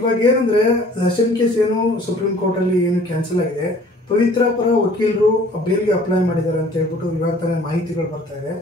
ಇವಾಗ ಏನಂದ್ರೆ ದರ್ಶನ್ ಕೇಸ್ ಏನು ಸುಪ್ರೀಂ ಕೋರ್ಟ್ ಅಲ್ಲಿ ಏನು ಕ್ಯಾನ್ಸಲ್ ಆಗಿದೆ, ಪವಿತ್ರ ಪರ ವಕೀಲರು ಬೇಲ್ಗೆ ಅಪ್ಲೈ ಮಾಡಿದ್ದಾರೆ ಅಂತ ಹೇಳ್ಬಿಟ್ಟು ಇವಾಗ ತಾನೇ ಮಾಹಿತಿಗಳು ಬರ್ತಾ ಇದೆ.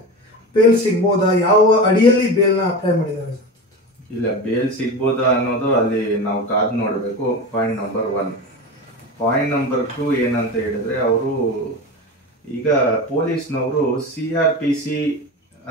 ಬೇಲ್ ಸಿಗ್ಬೋದಾ, ಯಾವ ಅಡಿಯಲ್ಲಿ ಬೇಲ್ನ ಅಪ್ಲೈ ಮಾಡಿದ್ದಾರೆ? ಇಲ್ಲ, ಬೇಲ್ ಸಿಗ್ಬೋದಾ ಅನ್ನೋದು ಅಲ್ಲಿ ನಾವು ಕಾದು ನೋಡಬೇಕು. Point number 1. ಪಾಯಿಂಟ್ ನಂಬರ್ 2 ಏನಂತ ಹೇಳಿದ್ರೆ, ಅವರು ಈಗ ಪೊಲೀಸ್ನವರು CRPC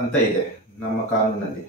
ಅಂತ ಇದೆ ನಮ್ಮ ಕಾನೂನಲ್ಲಿ,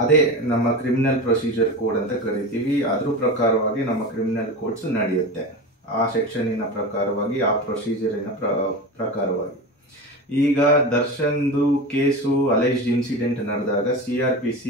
ಅದೇ ನಮ್ಮ ಕ್ರಿಮಿನಲ್ ಪ್ರೊಸೀಜರ್ ಕೋಡ್ ಅಂತ ಕರಿತೀವಿ. ಅದ್ರ ಪ್ರಕಾರವಾಗಿ ನಮ್ಮ ಕ್ರಿಮಿನಲ್ ಕೋಡ್ಸ್ ನಡೆಯುತ್ತೆ. ಆ ಸೆಕ್ಷನಿನ ಪ್ರಕಾರವಾಗಿ, ಆ ಪ್ರೊಸೀಜರಿನ ಪ್ರಕಾರವಾಗಿ. ಈಗ ದರ್ಶನ್ದು ಕೇಸು ಅಲೈಜ್ಡ್ ಇನ್ಸಿಡೆಂಟ್ ನಡೆದಾಗ CRPC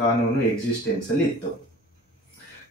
ಕಾನೂನು ಎಕ್ಸಿಸ್ಟೆನ್ಸ್ ಅಲ್ಲಿ ಇತ್ತು.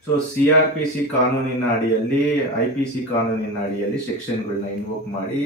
ಸೊ CRPC ಕಾನೂನಿನ ಅಡಿಯಲ್ಲಿ, IPC ಕಾನೂನಿನ ಅಡಿಯಲ್ಲಿ ಸೆಕ್ಷನ್ಗಳನ್ನ ಇನ್ವೋಕ್ ಮಾಡಿ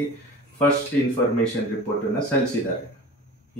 ಫಸ್ಟ್ ಇನ್ಫಾರ್ಮೇಶನ್ ರಿಪೋರ್ಟ್ ಅನ್ನ ಸಲ್ಲಿಸಿದ್ದಾರೆ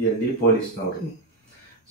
ಎಲ್ಲಿ ಪೊಲೀಸ್ನವರು.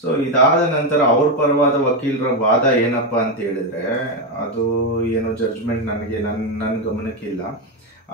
ಸೊ ಇದಾದ ನಂತರ ಅವ್ರ ಪರವಾದ ವಕೀಲರ ವಾದ ಏನಪ್ಪಾ ಅಂತ ಹೇಳಿದ್ರೆ, ಅದು ಏನೋ ಜಡ್ಜ್ಮೆಂಟ್ ನನ್ನ ಗಮನಕ್ಕಿಲ್ಲ.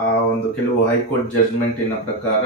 ಆ ಒಂದು ಕೆಲವು ಹೈಕೋರ್ಟ್ ಜಡ್ಜ್ಮೆಂಟಿನ ಪ್ರಕಾರ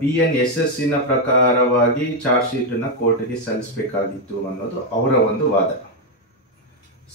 BNSS ಪ್ರಕಾರವಾಗಿ ಚಾರ್ಜ್ ಶೀಟ್ ನ ಕೋರ್ಟ್ಗೆ ಸಲ್ಲಿಸಬೇಕಾಗಿತ್ತು ಅನ್ನೋದು ಅವರ ಒಂದು ವಾದ.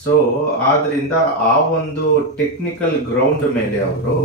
ಸೊ ಆದ್ರಿಂದ ಆ ಒಂದು ಟೆಕ್ನಿಕಲ್ ಗ್ರೌಂಡ್ ಮೇಲೆ ಅವರು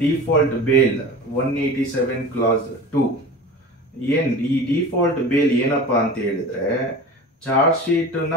ಡಿಫಾಲ್ಟ್ ಬೇಲ್ 187 ಕ್ಲಾಸ್ 2 ಈ ಡಿಫಾಲ್ಟ್ ಬೇಲ್ ಏನಪ್ಪಾ ಅಂತ ಹೇಳಿದ್ರೆ, ಚಾರ್ಜ್ ಶೀಟ್ ನ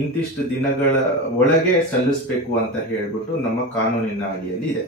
ಇಂತಿಷ್ಟು ದಿನಗಳ ಒಳಗೆ ಸಲ್ಲಿಸಬೇಕು ಅಂತ ಹೇಳ್ಬಿಟ್ಟು ನಮ್ಮ ಕಾನೂನಿನ ಅಡಿಯಲ್ಲಿ ಇದೆ.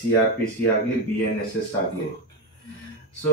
CRPC ಆಗ್ಲಿ BNSS ಆಗ್ಲಿ. ಸೊ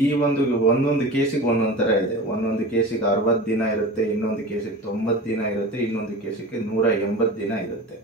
ಈ ಒಂದೊಂದು ಕೇಸಿಗೆ ಒಂದೊಂದ್ ತರ ಇದೆ. ಒಂದೊಂದು ಕೇಸಿಗೆ 60 ದಿನ ಇರುತ್ತೆ, ಇನ್ನೊಂದು ಕೇಸಿಗೆ 90 ದಿನ ಇರುತ್ತೆ, ಇನ್ನೊಂದು ಕೇಸಿಗೆ 180 ದಿನ ಇರುತ್ತೆ.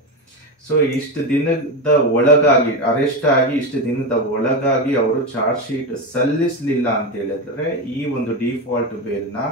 ಸೊ ಇಷ್ಟು ದಿನದ ಒಳಗಾಗಿ ಅರೆಸ್ಟ್ ಆಗಿ ಇಷ್ಟು ದಿನದ ಒಳಗಾಗಿ ಅವರು ಚಾರ್ಜ್ ಶೀಟ್ ಸಲ್ಲಿಸಲಿಲ್ಲ ಅಂತ ಹೇಳಿದ್ರೆ, ಈ ಒಂದು ಡಿಫಾಲ್ಟ್ ಬೇಲ್ ನ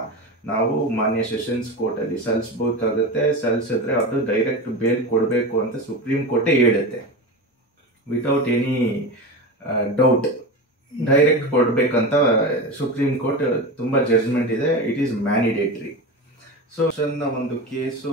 ನಾವು ಮಾನ್ಯ ಸೆಷನ್ಸ್ ಕೋರ್ಟ್ ಅಲ್ಲಿ ಸಲ್ಲಿಸಬೇಕಾಗುತ್ತೆ. ಸಲ್ಲಿಸಿದ್ರೆ ಅದು ಡೈರೆಕ್ಟ್ ಬೇಲ್ ಕೊಡಬೇಕು ಅಂತ ಸುಪ್ರೀಂ ಕೋರ್ಟ್ ಹೇಳುತ್ತೆ. ವಿತೌಟ್ ಎನಿ ಡೌಟ್ ಡೈರೆಕ್ಟ್ ಕೊಡ್ಬೇಕಂತ ಸುಪ್ರೀಂ ಕೋರ್ಟ್ ತುಂಬಾ ಜಡ್ಜ್ಮೆಂಟ್ ಇದೆ. It is mandatory. ಸೊ ಒಂದು case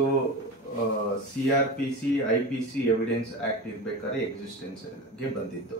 CRPC IPC evidence act ಇರ್ಬೇಕಾದ್ರೆ ಎಕ್ಸಿಸ್ಟೆನ್ಸ್ ಗೆ ಬಂದಿತ್ತು.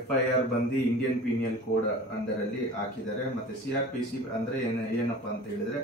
FIR ಬಂದು ಇಂಡಿಯನ್ ಪೀನಿಯಲ್ ಕೋಡ್ ಅಂಡರ್ ಅಲ್ಲಿ ಹಾಕಿದ್ದಾರೆ. ಮತ್ತೆ CRPC ಅಂದ್ರೆ ಏನಪ್ಪಾ ಅಂತ ಹೇಳಿದ್ರೆ,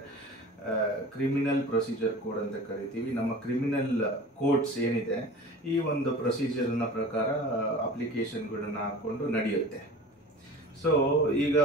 ಕ್ರಿಮಿನಲ್ ಪ್ರೊಸೀಜರ್ ಕೋಡ್ ಅಂತ ಕರಿತೀವಿ. ನಮ್ಮ ಕ್ರಿಮಿನಲ್ ಕೋಡ್ಸ್ ಏನಿದೆ, ಈ ಒಂದು ಪ್ರೊಸೀಜರ್ ನ ಪ್ರಕಾರ ಅಪ್ಲಿಕೇಶನ್ಗಳನ್ನ ಹಾಕೊಂಡು ನಡೆಯುತ್ತೆ. ಸೊ ಈಗ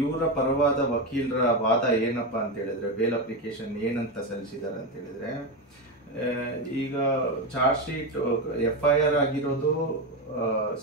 ಇವರ ಪರವಾದ ವಕೀಲರ ವಾದ ಏನಪ್ಪಾ ಅಂತ ಹೇಳಿದ್ರೆ, ಬೇಲ್ ಅಪ್ಲಿಕೇಶನ್ ಏನಂತ ಸಲ್ಲಿಸಿದ್ದಾರೆ ಅಂತ ಹೇಳಿದ್ರೆ, ಈಗ ಚಾರ್ಜ್ ಶೀಟ್ FIR ಆಗಿರೋದು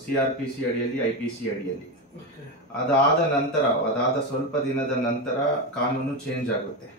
CRPC ಅಡಿಯಲ್ಲಿ, IPC ಅಡಿಯಲ್ಲಿ. ಅದಾದ ಸ್ವಲ್ಪ ದಿನದ ನಂತರ ಕಾನೂನು ಚೇಂಜ್ ಆಗುತ್ತೆ.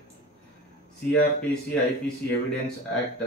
CRPC IPC evidence act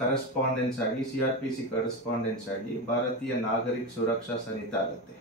correspondence ಆಗಿ CRPC ಕರೆಸ್ಪಾಂಡೆನ್ಸ್ ಆಗಿ ಭಾರತೀಯ ನಾಗರಿಕ ಸುರಕ್ಷಾ ಸಮಿತಿ ಆಗುತ್ತೆ.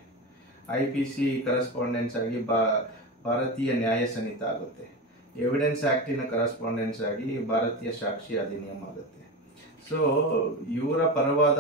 IPC ಕರೆಸ್ಪಾಂಡೆನ್ಸ್ ಆಗಿ ಭಾರತೀಯ ನ್ಯಾಯ ಸಮಿತಿ ಆಗುತ್ತೆ. ಎವಿಡೆನ್ಸ್ ಆಕ್ಟಿನ ಕರೆಸ್ಪಾಂಡೆನ್ಸ್ ಆಗಿ ಭಾರತೀಯ ಸಾಕ್ಷಿ ಅಧಿನಿಯಮ ಆಗುತ್ತೆ. ಸೊ ಇವರ ಪರವಾದ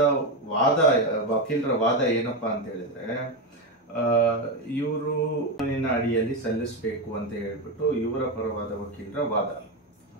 ವಕೀಲರ ವಾದ ಏನಪ್ಪಾ ಅಂತ ಹೇಳಿದ್ರೆ, ಇವರು ಕಾನೂನಿನ ಅಡಿಯಲ್ಲಿ ಸಲ್ಲಿಸಬೇಕು ಅಂತ ಹೇಳ್ಬಿಟ್ಟು ಇವರ ಪರವಾದ ವಕೀಲರ ವಾದ.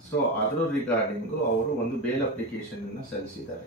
ಸೊ ಅದರ ರಿಗಾರ್ಡಿಂಗ್ ಅವರು ಒಂದು ಬೇಲ್ ಅಪ್ಲಿಕೇಶನ್ ಅನ್ನ ಸಲ್ಲಿಸಿದ್ದಾರೆ.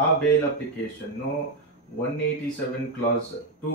ಆ ಬೇಲ್ ಅಪ್ಲಿಕೇಶನ್ 187 ಕ್ಲಾಸ್ 2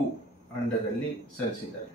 ಅಂಡರ್ ಅಲ್ಲಿ ಸಲ್ಲಿಸಿದ್ದಾರೆ.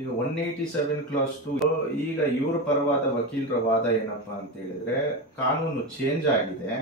ಈಗ 187 ಕ್ಲಾಸ್ 2 ಈಗ ಇವರ ಪರವಾದ ವಕೀಲರ ವಾದ ಏನಪ್ಪಾ ಅಂತ ಹೇಳಿದ್ರೆ, ಕಾನೂನು ಚೇಂಜ್ ಆಗಿದೆ.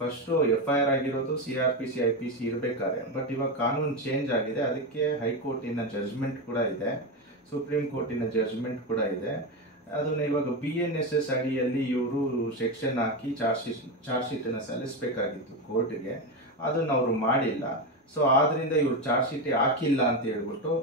ಫಸ್ಟ್ FIR ಆಗಿರೋದು CRPC IPC ಇರಬೇಕಾದ್ರೆ, ಬಟ್ ಇವಾಗ ಕಾನೂನು ಚೇಂಜ್ ಆಗಿದೆ. ಅದಕ್ಕೆ ಹೈಕೋರ್ಟಿನ ಜಡ್ಜ್ಮೆಂಟ್ ಕೂಡ ಇದೆ, ಸುಪ್ರೀಂ ಕೋರ್ಟಿನ ಜಡ್ಜ್ಮೆಂಟ್ ಕೂಡ ಇದೆ. ಅದನ್ನ ಇವಾಗ BNSS ಅಡಿಯಲ್ಲಿ ಇವರು ಸೆಕ್ಷನ್ ಹಾಕಿ ಚಾರ್ಜ್ ಶೀಟ್ ಅನ್ನ ಸಲ್ಲಿಸಬೇಕಾಗಿತ್ತು ಕೋರ್ಟ್ಗೆ. ಅದನ್ನ ಅವರು ಮಾಡಿಲ್ಲ. ಸೊ ಆದ್ರಿಂದ ಇವರು ಚಾರ್ಜ್ ಶೀಟ್ ಹಾಕಿಲ್ಲ ಅಂತ ಹೇಳ್ಬಿಟ್ಟು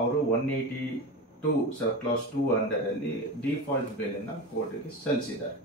ಅವರು 182 ಕ್ಲಾಸ್ 2 ಅಂಡರ್ ಅಲ್ಲಿ ಡಿಫಾಲ್ಟ್ ಬೇಲ್ ಅನ್ನ ಕೋರ್ಟ್ಗೆ ಸಲ್ಲಿಸಿದ್ದಾರೆ.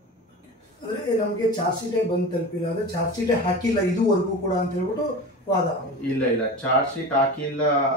ಅಂದ್ರೆ ನಮ್ಗೆ ಚಾರ್ಜ್ ಶೀಟೇ ಬಂದು ತಲುಪಿಲ್ಲ, ಅಂದ್ರೆ ಚಾರ್ಜ್ ಶೀಟೇ ಹಾಕಿಲ್ಲ ಇದುವರೆಗೂ ಕೂಡ ಅಂತ ಹೇಳ್ಬಿಟ್ಟು ವಾದ. ಇಲ್ಲ, ಚಾರ್ಜ್ ಶೀಟ್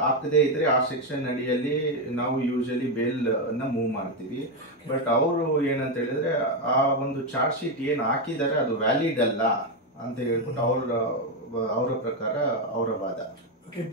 ಹಾಕದೇ ಇದ್ರೆ ಆ ಸೆಕ್ಷನ್ ಅಡಿಯಲ್ಲಿ ನಾವು ಯೂಶಲಿ ಬೇಲ್ ನ ಮೂವ್ ಮಾಡ್ತೀವಿ. ಬಟ್ ಅವರು ಏನಂತ ಹೇಳಿದ್ರೆ, ಆ ಒಂದು ಚಾರ್ಜ್ ಶೀಟ್ ಏನ್ ಹಾಕಿದ್ದಾರೆ ಅದು ವ್ಯಾಲಿಡ್ ಅಲ್ಲ ಅಂತ ಹೇಳ್ಬಿಟ್ಟು ಅವರ ಪ್ರಕಾರ ಅವರ ವಾದ.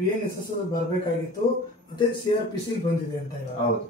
BNSS ಬರಬೇಕಾಗಿತ್ತು, ಮತ್ತೆ CRPC ಬಂದಿದೆ ಅಂತ. ಹೌದು.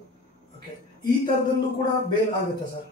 ಈ ತರದಲ್ಲೂ ಕೂಡ ಬೇಲ್ ಆಗುತ್ತಾ ಸರ್?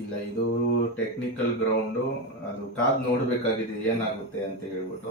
ಇಲ್ಲ, ಇದು ಟೆಕ್ನಿಕಲ್ ಗ್ರೌಂಡ್, ಅದು ಕಾದ್ ನೋಡ್ಬೇಕಾಗಿದೆ ಏನಾಗುತ್ತೆ ಅಂತ ಹೇಳ್ಬಿಟ್ಟು.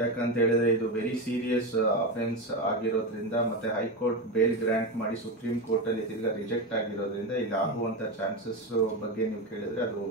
ಯಾಕಂತ ಹೇಳಿದ್ರೆ ಇದು ವೆರಿ ಸೀರಿಯಸ್ ಅಫೆನ್ಸ್ ಆಗಿರೋದ್ರಿಂದ, ಮತ್ತೆ ಹೈಕೋರ್ಟ್ ಬೇಲ್ ಗ್ರಾಂಟ್ ಮಾಡಿ ಸುಪ್ರೀಂ ಕೋರ್ಟ್ ಅಲ್ಲಿ ತಿರ್ಗಾ ರಿಜೆಕ್ಟ್ ಆಗಿರೋದ್ರಿಂದ ಇಲ್ಲಿ ಆಗುವಂತ ಚಾನ್ಸಸ್ ಬಗ್ಗೆ ನೀವು ಕೇಳಿದ್ರೆ ಅದು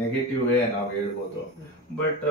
ನೆಗೆಟಿವೇ ನಾವು ಹೇಳ್ಬೋದು. ಬಟ್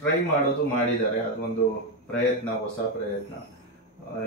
ಟ್ರೈ ಮಾಡೋದು ಮಾಡಿದ್ದಾರೆ, ಅದೊಂದು ಪ್ರಯತ್ನ, ಹೊಸ ಪ್ರಯತ್ನ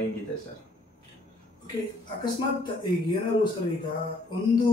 ಹಿಂಗಿದೆ ಸರ್. ಓಕೆ, ಅಕಸ್ಮಾತ್ ಈಗ ಏನಾದ್ರು ಸರ್, ಈಗ ಒಂದು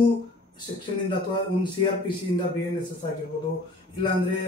ಸೆಕ್ಷನ್ ಇಂದ ಅಥವಾ ಒಂದು CRPC ಇಂದ BNSS ಆಗಿರ್ಬೋದು, ಇಲ್ಲಾಂದ್ರೆ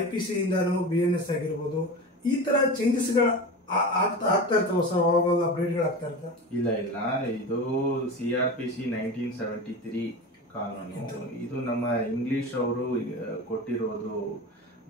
IPC ಇಂದನೂ BNS ಆಗಿರ್ಬೋದು, ಈ ತರ ಚೇಂಜಸ್ಗಳು ಆಗ್ತಾ ಇರ್ತಾವ ಸರ್, ಅವಾಗ ಅಪ್ಡೇಟ್ಗಳು ಆಗ್ತಾ ಇರ್ತಾವೆ? ಇಲ್ಲ, ಇದು CRPC 1973 ಕಾನೂನು. ಇದು ನಮ್ಮ ಇಂಗ್ಲಿಷ್ ಅವರು ಕೊಟ್ಟಿರೋದು,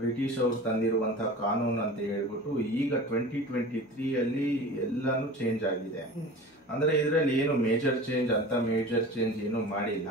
ಬ್ರಿಟಿಷ್ ಅವರು ತಂದಿರುವಂತಹ ಕಾನೂನು ಅಂತ ಹೇಳ್ಬಿಟ್ಟು ಈಗ 2023 ಅಲ್ಲಿ ಎಲ್ಲಾನು ಚೇಂಜ್ ಆಗಿದೆ. ಅಂದ್ರೆ ಇದರಲ್ಲಿ ಏನು ಮೇಜರ್ ಚೇಂಜ್ ಏನು ಮಾಡಿಲ್ಲ.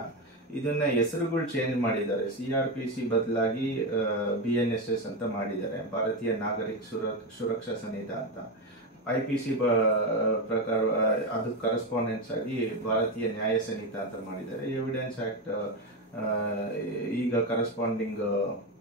ಇದನ್ನ ಹೆಸರುಗಳು ಚೇಂಜ್ ಮಾಡಿದ್ದಾರೆ. CRPC ಬದಲಾಗಿ BNSS ಅಂತ ಮಾಡಿದ್ದಾರೆ, ಭಾರತೀಯ ನಾಗರಿಕ ಸುರಕ್ಷಾ ಸನಿಧ ಅಂತ. IPC ಪ್ರಕಾರ ಅದು ಕರೆಸ್ಪಾಂಡೆನ್ಸ್ ಆಗಿ ಭಾರತೀಯ ನ್ಯಾಯ ಸನಿಧ ಅಂತ ಮಾಡಿದ್ದಾರೆ. ಎವಿಡೆನ್ಸ್ ಆಕ್ಟ್ ಈಗ ಕರೆಸ್ಪಾಂಡಿಂಗ್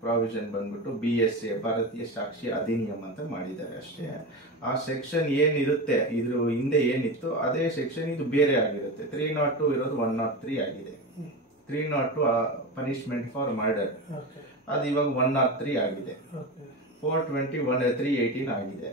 ಪ್ರಾವಿಷನ್ ಬಂದ್ಬಿಟ್ಟು BSA, ಭಾರತೀಯ ಸಾಕ್ಷಿ ಅಧಿನಿಯಮ ಅಂತ ಮಾಡಿದ್ದಾರೆ ಅಷ್ಟೇ. ಆ ಸೆಕ್ಷನ್ ಏನಿರುತ್ತೆ, ಇದ್ರ ಹಿಂದೆ ಏನಿತ್ತು ಅದೇ ಸೆಕ್ಷನ್ ಇದು ಬೇರೆ ಆಗಿರುತ್ತೆ. 302 ಇರೋದು 103 ಆಗಿದೆ. 302 ಪನಿಷ್ಮೆಂಟ್ ಫಾರ್ ಮರ್ಡರ್, ಅದು ಇವಾಗ 103 ಆಗಿದೆ. 420 318 ಆಗಿದೆ.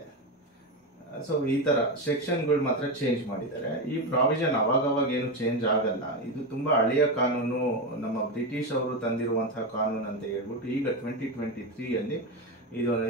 ಸೊ ಈ ತರ ಸೆಕ್ಷನ್ಗಳು ಮಾತ್ರ ಚೇಂಜ್ ಮಾಡಿದ್ದಾರೆ. ಈ ಪ್ರಾವಿಷನ್ ಅವಾಗ ಏನು ಚೇಂಜ್ ಆಗಲ್ಲ. ಇದು ತುಂಬಾ ಹಳೆಯ ಕಾನೂನು, ನಮ್ಮ ಬ್ರಿಟಿಷ್ ಅವರು ತಂದಿರುವಂತಹ ಕಾನೂನು ಅಂತ ಹೇಳ್ಬಿಟ್ಟು ಈಗ 2023 ಅಲ್ಲಿ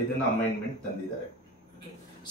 ಇದನ್ನ ಅಮೆಂಡ್ಮೆಂಟ್ ತಂದಿದ್ದಾರೆ.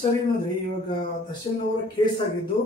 ಸರ್, ಏನಂದ್ರೆ ಇವಾಗ ದರ್ಶನ್ ಅವರ ಕೇಸ್ ಆಗಿದ್ದು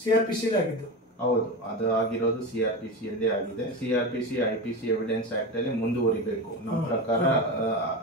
CRPC ಆಗಿದ್ದು? ಹೌದು, ಅದು ಆಗಿರೋದು CRPC ಅಲ್ಲೇ ಆಗಿದೆ. CRPC IPC ಎವಿಡೆನ್ಸ್ ಆಕ್ಟ್ ಅಲ್ಲಿ ಮುಂದುವರಿಬೇಕು ನಮ್ಮ ಪ್ರಕಾರ,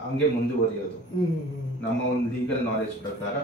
ಹಂಗೆ ಮುಂದುವರಿಯೋದು. ನಮ್ಮ ಒಂದು ಲೀಗಲ್ ನಾಲೆಜ್ ಪ್ರಕಾರ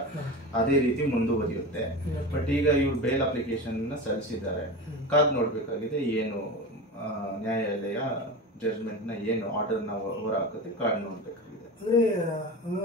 ಅದೇ ರೀತಿ ಮುಂದುವರಿಯುತ್ತೆ. ಬಟ್ ಈಗ ಇವ್ರು ಬೇಲ್ ಅಪ್ಲಿಕೇಶನ್ ಸಲ್ಲಿಸಿದ್ದಾರೆ. ಕಾದ್ ನೋಡ್ಬೇಕಾಗಿದೆ ಏನು ನ್ಯಾಯಾಲಯ ಜಡ್ಜ್ಮೆಂಟ್ ನ ಏನು ಆರ್ಡರ್ ನ ಹೊರ ಹಾಕುತ್ತೆ, ಕಾದ್ ನೋಡ್ಬೇಕಾಗಿದೆ. ಅಂದ್ರೆ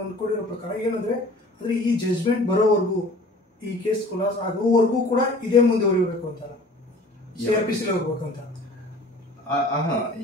ಅನ್ಕೊಂಡಿರೋ ಪ್ರಕಾರ ಏನಂದ್ರೆ, ಅಂದ್ರೆ ಈ ಜಡ್ಜ್ಮೆಂಟ್ ಬರೋವರೆಗೂ, ಈ ಕೇಸ್ ಖುಲಾಸ ಆಗೋವರೆಗೂ ಕೂಡ ಇದೇ ಮುಂದುವರಿಬೇಕು ಅಂತ, CRPC ಹೋಗ್ಬೇಕು ಅಂತ.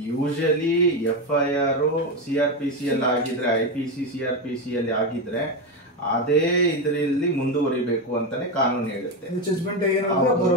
ಯೂಶಲಿ FIR CRPC ಅಲ್ಲಿ ಆಗಿದ್ರೆ, IPC CRPC ಅಲ್ಲಿ ಆಗಿದ್ರೆ ಅದೇ ಇದರಲ್ಲಿ ಮುಂದುವರಿಬೇಕು ಅಂತಾನೆ ಕಾನೂನು ಹೇಳುತ್ತೆ.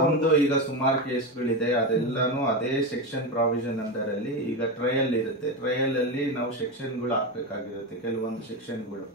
ನಮ್ದು ಈಗ ಸುಮಾರು ಕೇಸ್ಗಳಿದೆ, ಅದೆಲ್ಲಾನು ಅದೇ ಸೆಕ್ಷನ್ ಪ್ರಾವಿಷನ್ ಅಂಡರ್ ಅಲ್ಲಿ. ಈಗ ಟ್ರಯಲ್ ಇರುತ್ತೆ, ಟ್ರಯಲ್ ಅಲ್ಲಿ ನಾವು ಸೆಕ್ಷನ್ಗಳು ಹಾಕ್ಬೇಕಾಗಿರುತ್ತೆ. ಕೆಲವೊಂದು ಸೆಕ್ಷನ್ಗಳು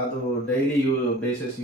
ಅದು ಡೈಲಿ ಬೇಸಿಸ್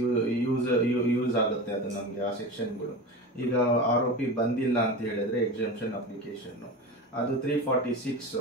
ಯೂಸ್ ಆಗುತ್ತೆ ಅದು ನಮ್ಗೆ ಆ ಸೆಕ್ಷನ್ಗಳು. ಈಗ ಆರೋಪಿ ಬಂದಿಲ್ಲ ಅಂತ ಹೇಳಿದ್ರೆ ಎಕ್ಸಂಪ್ಷನ್ ಅಪ್ಲಿಕೇಶನ್, ಅದು 346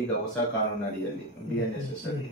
ಈಗ ಹೊಸ ಕಾನೂನು ಅಡಿಯಲ್ಲಿ BNSS ಅಡಿ.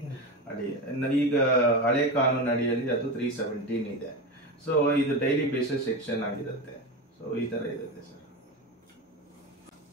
ಈಗ ಹಳೆ ಕಾನೂನು ಅಡಿಯಲ್ಲಿ ಅದು 317 ಇದೆ. ಸೊ ಇದು ಡೈಲಿ ಬೇಸಿಸ್ ಸೆಕ್ಷನ್ ಆಗಿರುತ್ತೆ. ಸೊ ಈ ತರ ಇರುತ್ತೆ ಸರ್.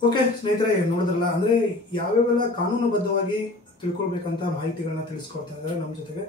ಓಕೆ ಸ್ನೇಹಿತರೆ, ನೋಡಿದ್ರಲ್ಲ, ಅಂದ್ರೆ ಯಾವ್ಯಾವೆಲ್ಲ ಕಾನೂನುಬದ್ಧವಾಗಿ ತಿಳ್ಕೊಳ್ಬೇಕಂತ ಮಾಹಿತಿಗಳನ್ನ ತಿಳಿಸ್ಕೊಡ್ತಾ ಇದ್ದಾರೆ ನಮ್ಮ ಜೊತೆಗೆ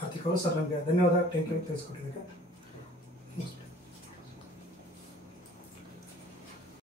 ಕಾರ್ತಿಕ್ ಅವರು. ಸರ್, ನಮಗೆ ಧನ್ಯವಾದ, ಥ್ಯಾಂಕ್ ಯು ತಿಳಿಸ್ಕೊಟ್ಟಿದ್ದಕ್ಕೆ.